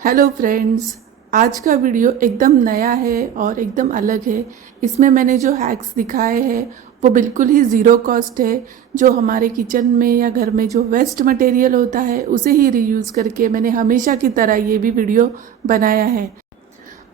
Hello friends, आज का video एकदम नया है और एकदम अलग है। इसमें मैंने जो हैक्स दिखाए हैं वो बिल्कुल ही ज़ीरो कॉस्ट है। जो हमारे किचन में या घर में जो वेस्ट मटेरियल होता है उसे ही रीयूज़ करके मैंने हमेशा की तरह ये भी वीडियो बनाया है।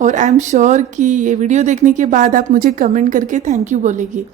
और आई एम श्योर कि ये वीडियो देखने के बाद आप मुझे कमेंट करके थैंक यू बोलेगी।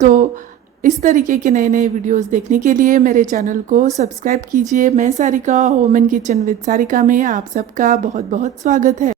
तो इस तरीके के नए नए वीडियोस देखने के लिए मेरे चैनल को सब्सक्राइब कीजिए। मैं Sarika, home and kitchen with Sarika में आप सबका बहुत बहुत स्वागत है।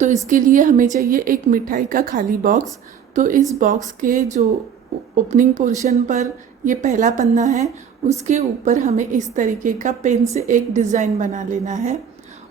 तो इसके लिए हमें चाहिए एक मिठाई का खाली बॉक्स। तो इस बॉक्स के जो ओपनिंग पोर्शन पर ये पहला पन्ना है, उसके ऊपर हमें इस तरीके का पेन से एक डिज़ाइन बना लेना है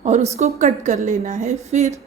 और उसको कट कर लेना है। फिर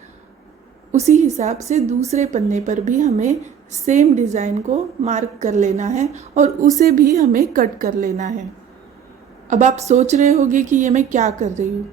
उसी हिसाब से दूसरे पन्ने पर भी हमें सेम डिज़ाइन को मार्क कर लेना है और उसे भी हमें कट कर लेना है। अब आप सोच रहे होंगे कि ये मैं क्या कर रही हूँ,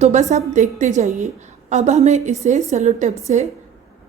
तो बस आप देखते जाइए। अब हमें इसे सेलो टेप से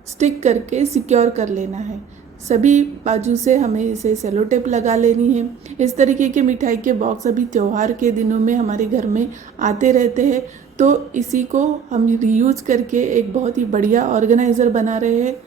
स्टिक करके सिक्योर कर लेना है। सभी बाजू से हमें इसे सेलो टेप लगा लेनी है। इस तरीके के मिठाई के बॉक्स अभी त्यौहार के दिनों में हमारे घर में आते रहते हैं, तो इसी को हम रीयूज़ करके एक बहुत ही बढ़िया ऑर्गेनाइज़र बना रहे हैं।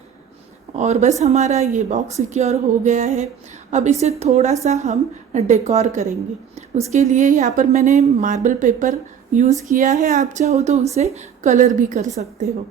और बस हमारा ये बॉक्स सिक्योर हो गया है। अब इसे थोड़ा सा हम डेकोर करेंगे। उसके लिए यहाँ पर मैंने मार्बल पेपर यूज़ किया है, आप चाहो तो उसे कलर भी कर सकते हो।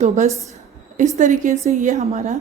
तो बस इस तरीके से ये हमारा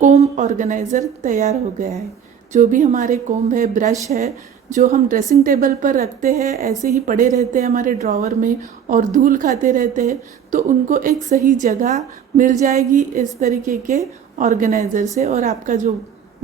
कोम ऑर्गेनाइज़र तैयार हो गया है। जो भी हमारे कोम है, ब्रश है, जो हम ड्रेसिंग टेबल पर रखते हैं ऐसे ही पड़े रहते हैं हमारे ड्रॉवर में और धूल खाते रहते हैं, तो उनको एक सही जगह मिल जाएगी इस तरीके के ऑर्गेनाइज़र से। और आपका जो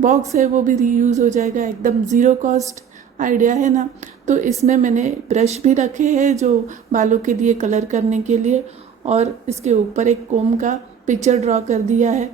बॉक्स है वो भी रीयूज़ हो जाएगा। एकदम ज़ीरो कॉस्ट आइडिया है ना। तो इसमें मैंने ब्रश भी रखे हैं जो बालों के लिए कलर करने के लिए, और इसके ऊपर एक कोम का पिक्चर ड्रॉ कर दिया है।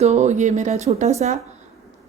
तो ये मेरा छोटा सा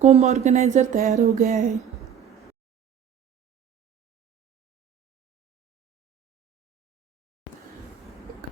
कोम ऑर्गेनाइज़र तैयार हो गया है।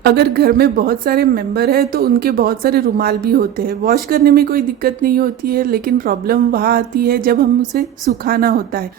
अगर घर में बहुत सारे मेंबर हैं तो उनके बहुत सारे रुमाल भी होते हैं। वॉश करने में कोई दिक्कत नहीं होती है, लेकिन प्रॉब्लम वहाँ आती है जब हम उसे सुखाना होता है।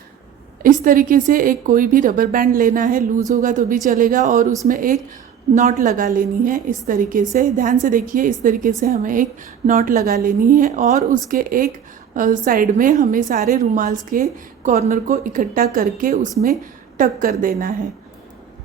इस तरीके से एक कोई भी रबर बैंड लेना है, लूज़ होगा तो भी चलेगा, और उसमें एक नॉट लगा लेनी है। इस तरीके से ध्यान से देखिए, इस तरीके से हमें एक नॉट लगा लेनी है और उसके एक साइड में हमें सारे रुमाल्स के कॉर्नर को इकट्ठा करके उसमें टक कर देना है,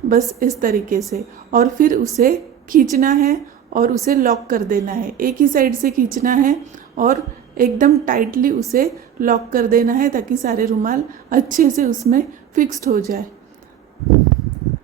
बस इस तरीके से। और फिर उसे खींचना है और उसे लॉक कर देना है। एक ही साइड से खींचना है और एकदम टाइटली उसे लॉक कर देना है ताकि सारे रुमाल अच्छे से उसमें फिक्स्ड हो जाए।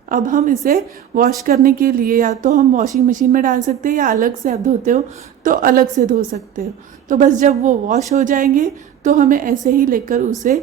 अब हम इसे वॉश करने के लिए या तो हम वॉशिंग मशीन में डाल सकते हैं या अलग से आप धोते हो तो अलग से धो सकते हो। तो बस जब वो वॉश हो जाएंगे तो हमें ऐसे ही लेकर उसे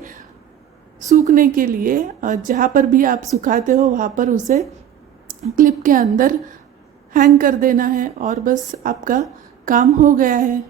सूखने के लिए जहाँ पर भी आप सुखाते हो वहाँ पर उसे क्लिप के अंदर हैंग कर देना है और बस आपका काम हो गया है।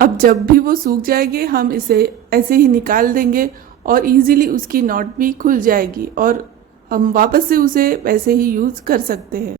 अब जब भी वो सूख जाएगी हम इसे ऐसे ही निकाल देंगे और इजीली उसकी नॉट भी खुल जाएगी और हम वापस से उसे वैसे ही यूज़ कर सकते हैं।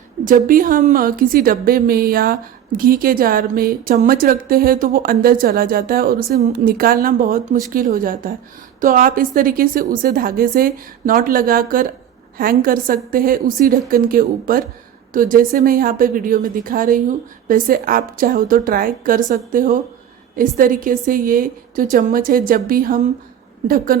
जब भी हम किसी डब्बे में या घी के जार में चम्मच रखते हैं तो वो अंदर चला जाता है और उसे निकालना बहुत मुश्किल हो जाता है। तो आप इस तरीके से उसे धागे से नॉट लगाकर हैंग कर सकते हैं उसी ढक्कन के ऊपर। तो जैसे मैं यहाँ पे वीडियो में दिखा रही हूँ वैसे आप चाहो तो ट्राई कर सकते हो। इस तरीके से ये जो चम्मच है, जब भी हम ढक्कन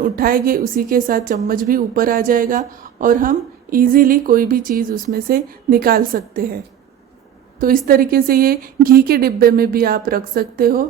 उठाएंगे उसी के साथ चम्मच भी ऊपर आ जाएगा और हम इजीली कोई भी चीज़ उसमें से निकाल सकते हैं। तो इस तरीके से ये घी के डिब्बे में भी आप रख सकते हो।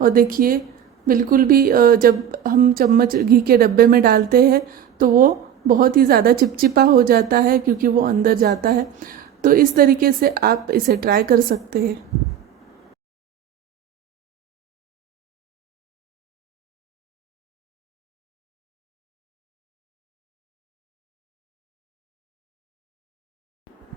और देखिए बिल्कुल भी जब हम चम्मच घी के डब्बे में डालते हैं तो वो बहुत ही ज़्यादा चिपचिपा हो जाता है क्योंकि वो अंदर जाता है। तो इस तरीके से आप इसे ट्राई कर सकते हैं।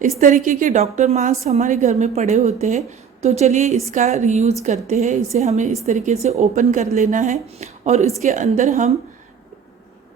इस तरीके के डॉक्टर मास्क हमारे घर में पड़े होते हैं, तो चलिए इसका रीयूज़ करते हैं। इसे हमें इस तरीके से ओपन कर लेना है और इसके अंदर हम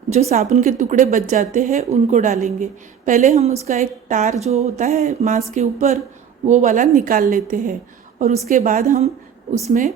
जो साबुन के टुकड़े बच जाते हैं उनको डालेंगे। पहले हम उसका एक तार जो होता है मास्क के ऊपर वो वाला निकाल लेते हैं और उसके बाद हम उसमें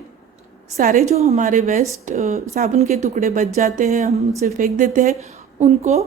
सारे जो हमारे वेस्ट साबुन के टुकड़े बच जाते हैं, हम उसे फेंक देते हैं, उनको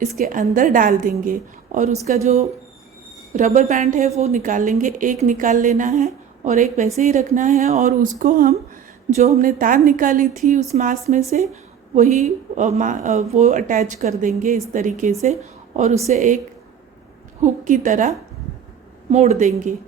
इसके अंदर डाल देंगे और उसका जो रबर बैंड है वो निकाल लेंगे। एक निकाल लेना है और एक वैसे ही रखना है, और उसको हम जो हमने तार निकाली थी उस मास्क में से वही वो अटैच कर देंगे इस तरीके से, और उसे एक हुक की तरह मोड़ देंगे।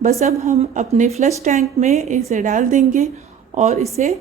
बस अब हम अपने फ्लश टैंक में इसे डाल देंगे और इसे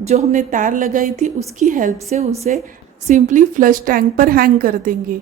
जो हमने तार लगाई थी उसकी हेल्प से उसे सिंपली फ्लश टैंक पर हैंग कर देंगे।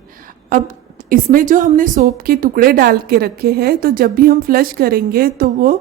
अब इसमें जो हमने सोप के टुकड़े डाल के रखे हैं, तो जब भी हम फ्लश करेंगे तो वो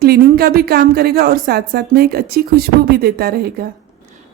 क्लीनिंग का भी काम करेगा और साथ साथ में एक अच्छी खुशबू भी देता रहेगा।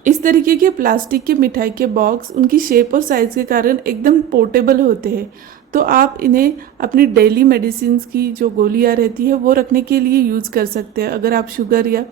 इस तरीके के प्लास्टिक के मिठाई के बॉक्स उनकी शेप और साइज़ के कारण एकदम पोर्टेबल होते हैं, तो आप इन्हें अपनी डेली मेडिसिन की जो गोलियां रहती है वो रखने के लिए यूज़ कर सकते हैं। अगर आप शुगर या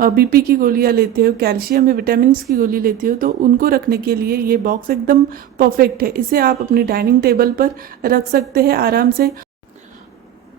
बीपी की गोलियां लेते हो, कैल्शियम या विटामिन की गोली लेते हो, तो उनको रखने के लिए ये बॉक्स एकदम परफेक्ट है। इसे आप अपनी डाइनिंग टेबल पर रख सकते हैं आराम से,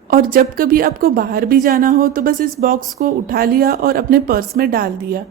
और जब कभी आपको बाहर भी जाना हो तो बस इस बॉक्स को उठा लिया और अपने पर्स में डाल दिया।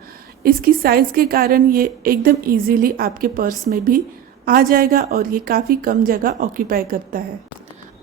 इसकी साइज़ के कारण ये एकदम इजीली आपके पर्स में भी आ जाएगा और ये काफ़ी कम जगह ऑक्यूपाई करता है।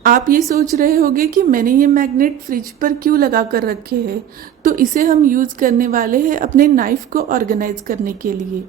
आप ये सोच रहे होंगे कि मैंने ये मैग्नेट फ्रिज पर क्यों लगा कर रखे हैं, तो इसे हम यूज़ करने वाले हैं अपने नाइफ़ को ऑर्गेनाइज करने के लिए।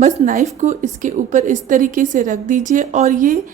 बस नाइफ़ को इसके ऊपर इस तरीके से रख दीजिए और ये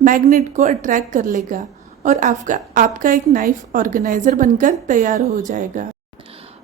मैग्नेट को अट्रैक्ट कर लेगा और आपका एक नाइफ़ ऑर्गेनाइज़र बनकर तैयार हो जाएगा।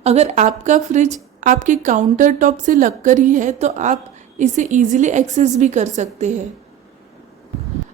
अगर आपका फ्रिज आपके काउंटर टॉप से लगकर ही है तो आप इसे इजीली एक्सेस भी कर सकते हैं।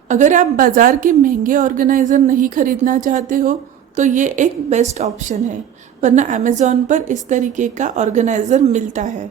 अगर आप बाज़ार के महंगे ऑर्गेनाइज़र नहीं खरीदना चाहते हो तो ये एक बेस्ट ऑप्शन है, वरना अमेज़ॉन पर इस तरीके का ऑर्गेनाइज़र मिलता है।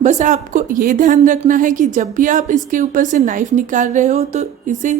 बस आपको ये ध्यान रखना है कि जब भी आप इसके ऊपर से नाइफ़ निकाल रहे हो तो इसे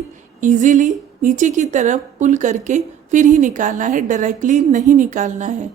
इजीली नीचे की तरफ पुल करके फिर ही निकालना है, डायरेक्टली नहीं निकालना है,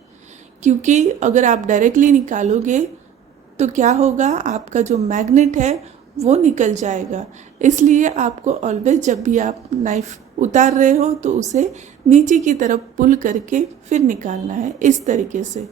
क्योंकि अगर आप डायरेक्टली निकालोगे तो क्या होगा, आपका जो मैग्नेट है वो निकल जाएगा। इसलिए आपको ऑलवेज जब भी आप नाइफ़ उतार रहे हो तो उसे नीचे की तरफ पुल करके फिर निकालना है इस तरीके से।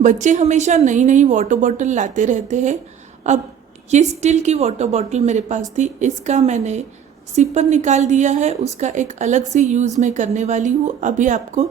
बच्चे हमेशा नई नई वाटर बॉटल लाते रहते हैं। अब ये स्टील की वाटर बॉटल मेरे पास थी, इसका मैंने सिपर निकाल दिया है, उसका एक अलग से यूज़ मैं करने वाली हूँ। अभी आपको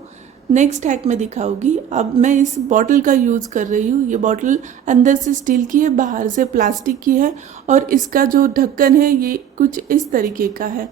नेक्स्ट हैक में दिखाऊंगी। अब मैं इस बॉटल का यूज़ कर रही हूँ। ये बॉटल अंदर से स्टील की है, बाहर से प्लास्टिक की है, और इसका जो ढक्कन है ये कुछ इस तरीके का है।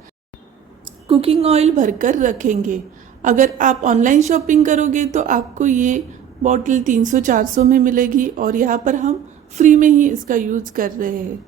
कुकिंग ऑयल भरकर रखेंगे। अगर आप ऑनलाइन शॉपिंग करोगे तो आपको ये बॉटल 300-400 में मिलेगी, और यहाँ पर हम फ्री में ही इसका यूज़ कर रहे हैं।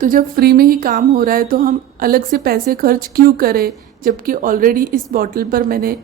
तो जब फ्री में ही काम हो रहा है तो हम अलग से पैसे खर्च क्यों करें, जबकि ऑलरेडी इस बॉटल पर मैंने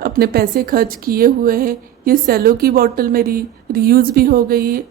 अपने पैसे खर्च किए हुए हैं। ये सेलो की बॉटल मेरी रीयूज़ भी हो गई है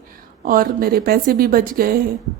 और मेरे पैसे भी बच गए हैं।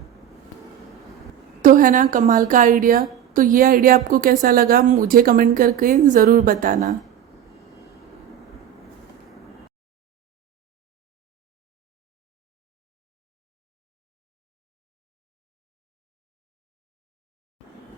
तो है ना कमाल का आइडिया। तो ये आइडिया आपको कैसा लगा मुझे कमेंट करके ज़रूर बताना।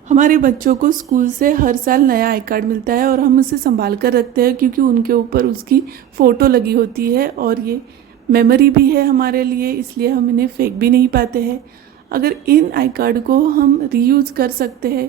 हमारे बच्चों को स्कूल से हर साल नया आई कार्ड मिलता है और हम उसे संभाल कर रखते हैं, क्योंकि उनके ऊपर उसकी फ़ोटो लगी होती है और ये मेमोरी भी है हमारे लिए, इसलिए हम इन्हें फेंक भी नहीं पाते हैं। अगर इन आई कार्ड को हम रीयूज़ कर सकते हैं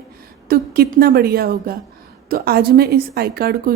तो कितना बढ़िया होगा। तो आज मैं इस आई कार्ड को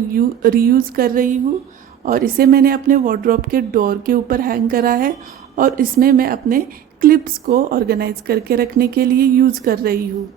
रीयूज़ कर रही हूँ और इसे मैंने अपने वार्डरोब के डोर के ऊपर हैंग करा है, और इसमें मैं अपने क्लिप्स को ऑर्गेनाइज करके रखने के लिए यूज़ कर रही हूँ।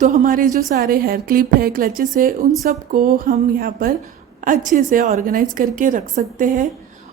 तो हमारे जो सारे हेयर क्लिप है, क्लचेस है, उन सब को हम यहाँ पर अच्छे से ऑर्गेनाइज करके रख सकते हैं।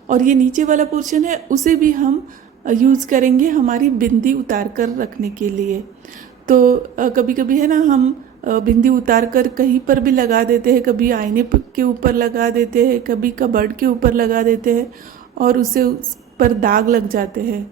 और ये नीचे वाला पोर्शन है उसे भी हम यूज़ करेंगे हमारी बिंदी उतार कर रखने के लिए। तो कभी कभी है ना हम बिंदी उतार कर कहीं पर भी लगा देते हैं, कभी आईने के ऊपर लगा देते हैं, कभी कबर्ड के ऊपर लगा देते हैं और उसे उस पर दाग लग जाते हैं।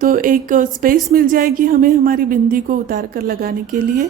तो एक स्पेस मिल जाएगी हमें हमारी बिंदी को उतार कर लगाने के लिए।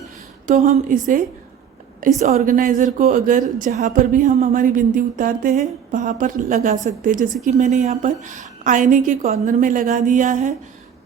तो हम इस ऑर्गेनाइज़र को अगर जहाँ पर भी हम हमारी बिंदी उतारते हैं वहाँ पर लगा सकते हैं। जैसे कि मैंने यहाँ पर आईने के कॉर्नर में लगा दिया है।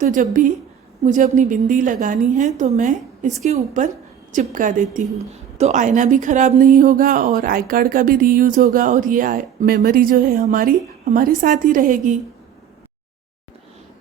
तो जब भी मुझे अपनी बिंदी लगानी है तो मैं इसके ऊपर चिपका देती हूँ। तो आईना भी ख़राब नहीं होगा और आई कार्ड का भी रीयूज़ होगा और ये मेमोरी जो है हमारी हमारे साथ ही रहेगी।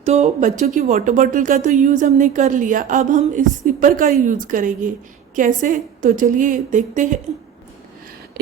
तो बच्चों की वाटर बॉटल का तो यूज़ हमने कर लिया, अब हम इस सिपर का यूज़ करेंगे। कैसे? तो चलिए देखते हैं।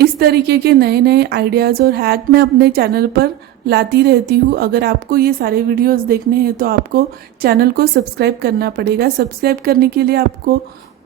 इस तरीके के नए नए आइडियाज़ और हैक मैं अपने चैनल पर लाती रहती हूँ। अगर आपको ये सारे वीडियोस देखने हैं तो आपको चैनल को सब्सक्राइब करना पड़ेगा। सब्सक्राइब करने के लिए आपको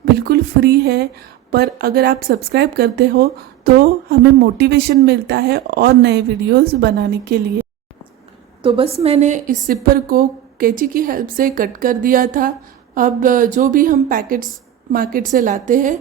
बिल्कुल फ्री है, पर अगर आप सब्सक्राइब करते हो तो हमें मोटिवेशन मिलता है और नए वीडियोस बनाने के लिए। तो बस मैंने इस सिपर को कैंची की हेल्प से कट कर दिया था। अब जो भी हम पैकेट्स मार्केट से लाते हैं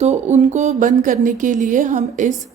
तो उनको बंद करने के लिए हम इस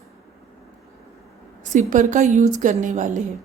सिपर का यूज़ करने वाले हैं।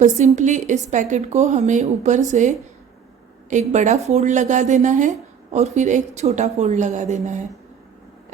बस सिंपली इस पैकेट को हमें ऊपर से एक बड़ा फोल्ड लगा देना है और फिर एक छोटा फोल्ड लगा देना है,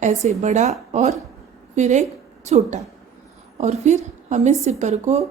ऐसे बड़ा और फिर एक छोटा, और फिर हम इस सिपर को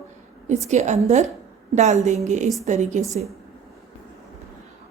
इसके अंदर डाल देंगे इस तरीके से,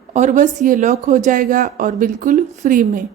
और बस ये लॉक हो जाएगा और बिल्कुल फ्री में।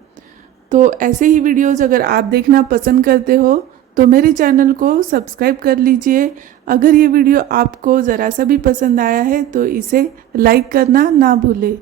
तो ऐसे ही वीडियोस अगर आप देखना पसंद करते हो तो मेरे चैनल को सब्सक्राइब कर लीजिए। अगर ये वीडियो आपको ज़रा सा भी पसंद आया है तो इसे लाइक करना ना भूलें।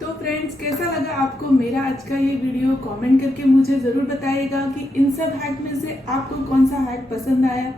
तो फ्रेंड्स, कैसा लगा आपको मेरा आज का ये वीडियो? कमेंट करके मुझे ज़रूर बताइएगा कि इन सब हैक में से आपको कौन सा हैक पसंद आया।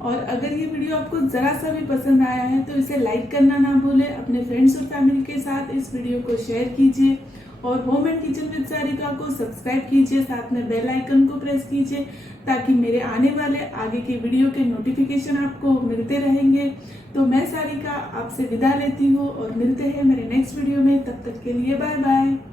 और अगर ये वीडियो आपको ज़रा सा भी पसंद आया है तो इसे लाइक करना ना भूलें। अपने फ्रेंड्स और फैमिली के साथ इस वीडियो को शेयर कीजिए और home and kitchen with Sarika को सब्सक्राइब कीजिए, साथ में बेल आइकन को प्रेस कीजिए ताकि मेरे आने वाले आगे के वीडियो के नोटिफिकेशन आपको मिलते रहेंगे। तो मैं सारिका आपसे विदा लेती हूँ और मिलते हैं मेरे नेक्स्ट वीडियो में। तब तक के लिए बाय बाय।